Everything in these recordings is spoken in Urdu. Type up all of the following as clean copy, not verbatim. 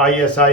ISI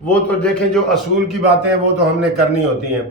وہ تو دیکھیں جو اصول کی باتیں ہیں وہ تو ہم نے کرنی ہوتی ہیں.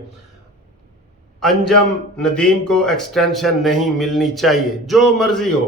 انجم ندیم کو ایکسٹینشن نہیں ملنی چاہیے جو مرضی ہو.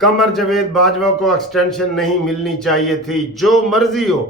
قمر جاوید باجوہ کو ایکسٹینشن نہیں ملنی چاہیے تھی جو مرضی ہو.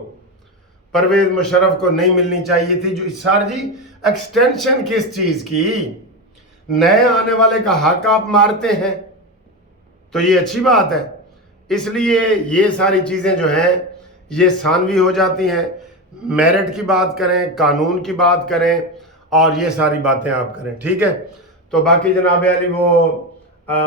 پرویز مشرف کو نہیں ملنی چاہیے تھی. جو سر جی ایکسٹینشن کس چیز کی؟ نئے آنے والے کا حق آپ مارتے ہیں تو یہ اچھی بات ہے. اس لیے یہ ساری چیزیں جو ہیں یہ ثانوی ہو جاتی ہیں. میرٹ کی بات کریں، قانون کی بات کریں، اور یہ ساری باتیں آپ کریں. ٹھیک ہے. تو باقی جناب علی وہ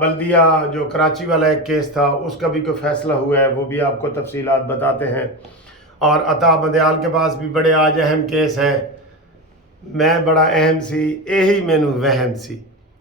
بلدیہ جو کراچی والا ایک کیس تھا اس کا بھی کوئی فیصلہ ہوا ہے، وہ بھی آپ کو تفصیلات بتاتے ہیں. اور عطا بندیال کے پاس بھی بڑے آج اہم کیس ہیں. میں بڑا اہم سی یہی مینو وہم سی.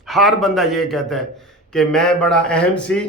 ہر بندہ یہ کہتا ہے کہ میں بڑا اہم سی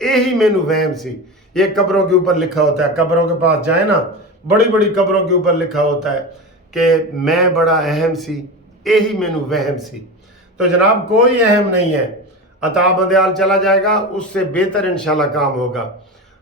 یہی مینو وہم سی. یہ قبروں کے اوپر لکھا ہوتا ہے. قبروں کے پاس جائیں نا، بڑی بڑی قبروں کے اوپر لکھا ہوتا ہے کہ میں بڑا اہم سی یہی مینو وہم سی. تو جناب کوئی اہم نہیں ہے. عطا بندیال چلا جائے گا، اس سے بہتر انشاءاللہ کام ہوگا.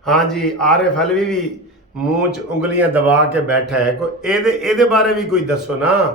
ہاں جی، عارف حلوی بھی مونچ انگلیاں دبا کے بیٹھا ہے. کوئی بارے بھی کوئی دسو نا،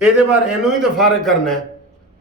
یہ بارے اینو ہی تو فارغ کرنا ہے.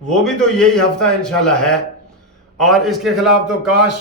وہ بھی تو یہی ہفتہ انشاءاللہ ہے. اور اس کے خلاف تو کاش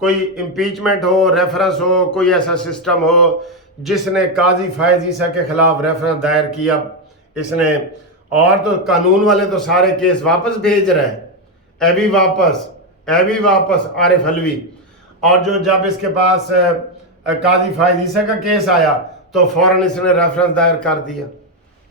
کوئی امپیچمنٹ ہو، ریفرنس ہو، کوئی ایسا سسٹم ہو جس نے قاضی فائز عیسیٰ کے خلاف ریفرنس دائر کیا اس نے. اور تو قانون والے تو سارے کیس واپس بھیج رہے ہیں، ایبی واپس عارف حلوی. اور جو جب اس کے پاس قاضی فائز عیسیٰ کا کیس آیا تو فوراً اس نے ریفرنس دائر کر دیا.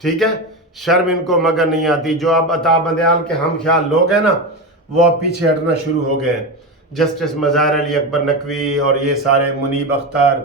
ٹھیک ہے. شرم ان کو مگر نہیں آتی. جو اب عطا بندیال کے ہم خیال لوگ ہیں نا وہ اب پیچھے ہٹنا شروع ہو گئے ہیں. جسٹس مظاہر علی اکبر نقوی اور یہ سارے منیب اختر،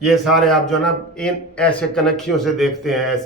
یہ سارے آپ جو نا ان ایسے کنکھیوں سے دیکھتے ہیں،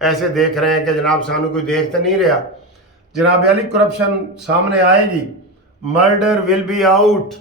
ایسے دیکھ رہے ہیں کہ جناب سانو کوئی دیکھتا نہیں رہا. جناب علی کرپشن سامنے آئے گی. Murder will be out.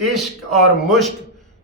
عشق اور مشق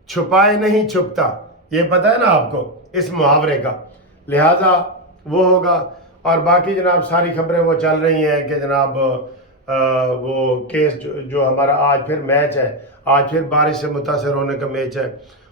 چھپائے نہیں چھپتا. یہ پتہ ہے نا آپ کو اس محاورے کا. لہٰذا وہ ہوگا. اور باقی جناب ساری خبریں وہ چل رہی ہیں کہ جناب وہ کیس جو ہمارا آج پھر میچ ہے، آج پھر بارش سے متاثر ہونے کا میچ ہے،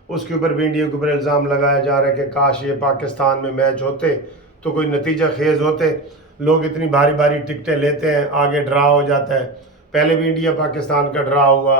اس کے اوپر بھی انڈیا کے اوپر الزام لگایا جا رہا ہے کہ کاش یہ پاکستان میں میچ ہوتے تو کوئی نتیجہ خیز ہوتے. لوگ اتنی بھاری بھاری ٹکٹیں لیتے ہیں، آگے ڈرا ہو جاتا ہے. پہلے بھی انڈیا پاکستان کا ڈرا ہوا،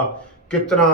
کتنا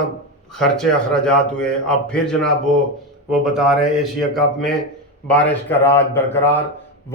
خرچے اخراجات ہوئے. اب پھر جناب وہ بتا رہے ہیں ایشیا کپ میں بارش کا راج برقرار.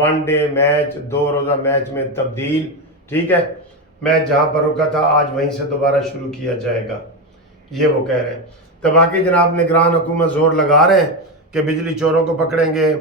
1 ڈے میچ 2 روزہ میچ میں تبدیل. ٹھیک ہے. میچ جہاں پر رکا تھا آج وہیں سے دوبارہ شروع کیا جائے گا، یہ وہ کہہ رہے ہیں. تو باقی جناب نگران حکومت زور لگا رہے ہیں کہ بجلی چوروں کو پکڑیں گے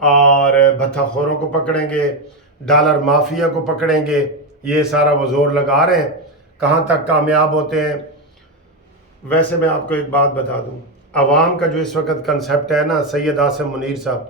اور بھتہ خوروں کو پکڑیں گے، ڈالر مافیا کو پکڑیں گے. یہ سارا وہ زور لگا رہے ہیں. کہاں تک کامیاب ہوتے ہیں؟ ویسے میں آپ کو ایک بات بتا دوں، عوام کا جو اس وقت کنسیپٹ ہے نا، سید عاصم منیر صاحب،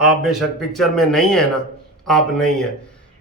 آپ بے شک پکچر میں نہیں ہیں نا، آپ نہیں ہیں.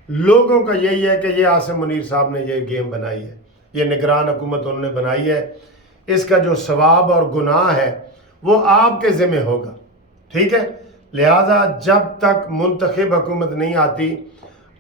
لوگوں کا یہی ہے کہ یہ عاصم منیر صاحب نے یہ گیم بنائی ہے، یہ نگران حکومت انہوں نے بنائی ہے. اس کا جو ثواب اور گناہ ہے وہ آپ کے ذمہ ہوگا. ٹھیک ہے. لہٰذا جب تک منتخب حکومت نہیں آتی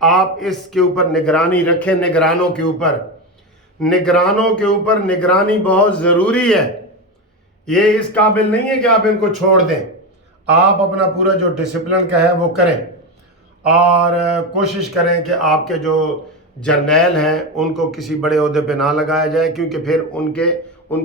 آپ اس کے اوپر نگرانی رکھیں. نگرانوں کے اوپر نگرانی بہت ضروری ہے. یہ اس قابل نہیں ہے کہ آپ ان کو چھوڑ دیں. آپ اپنا پورا جو ڈسپلن کا ہے وہ کریں اور کوشش کریں کہ آپ کے جو جرنیل ہیں ان کو کسی بڑے عہدے پہ نہ لگایا جائے، کیونکہ پھر ان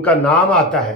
کا نام آتا ہے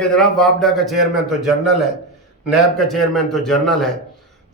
کہ جناب واپڈا کا چیئرمین تو جرنل ہے، نیب کا چیئرمین تو جرنل ہے.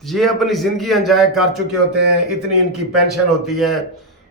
یہ اپنی زندگی انجوائے کر چکے ہوتے ہیں، اتنی ان کی پینشن ہوتی ہے.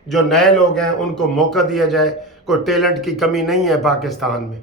جو نئے لوگ ہیں ان کو موقع دیا جائے. کوئی ٹیلنٹ کی کمی نہیں ہے پاکستان میں،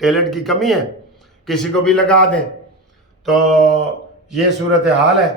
ٹیلنٹ کی کمی ہے، کسی کو بھی لگا دیں. تو یہ صورتحال ہے.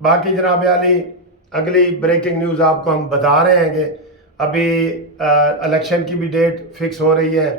باقی جناب علی اگلی بریکنگ نیوز آپ کو ہم بتا رہے ہیں کہ ابھی الیکشن کی بھی ڈیٹ فکس ہو رہی ہے.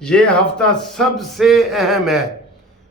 یہ ہفتہ سب سے اہم ہے.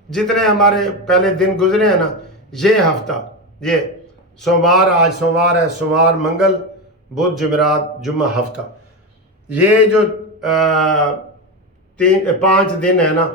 جتنے ہمارے پہلے دن گزرے ہیں نا، یہ ہفتہ، یہ سوموار، آج سوموار ہے، سوموار منگل بدھ جمعرات جمعہ ہفتہ، یہ جو 5 دن ہے نا،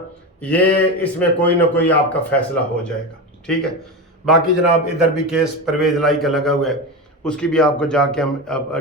یہ اس میں کوئی نہ کوئی آپ کا فیصلہ ہو جائے گا. ٹھیک ہے. باقی جناب ادھر بھی کیس پرویز لائی کا لگا ہوا ہے، اس کی بھی آپ کو جا کے ہم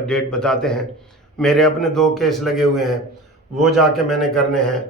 ڈیٹ بتاتے ہیں. میرے اپنے 2 کیس لگے ہوئے ہیں، وہ جا کے میں نے کرنے ہیں.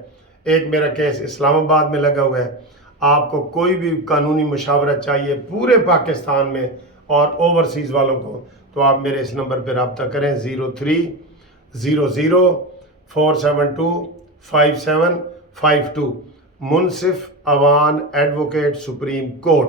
ایک میرا کیس اسلام آباد میں لگا ہوا ہے. آپ کو کوئی بھی قانونی مشاورت چاہیے پورے پاکستان میں اور اوورسیز والوں کو، تو آپ میرے اس نمبر پہ رابطہ کریں 030047255752 منصف اوان ایڈوکیٹ سپریم کورٹ،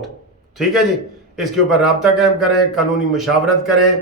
ٹھیک ہے جی۔ اس کے اوپر رابطہ قائم کریں، قانونی مشاورت کریں،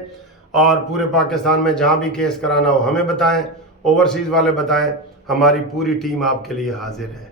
اور پورے پاکستان میں جہاں بھی کیس کرانا ہو ہمیں بتائیں، اوورسیز والے بتائیں، ہماری پوری ٹیم آپ کے لیے حاضر ہے۔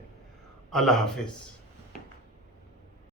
اللہ حافظ۔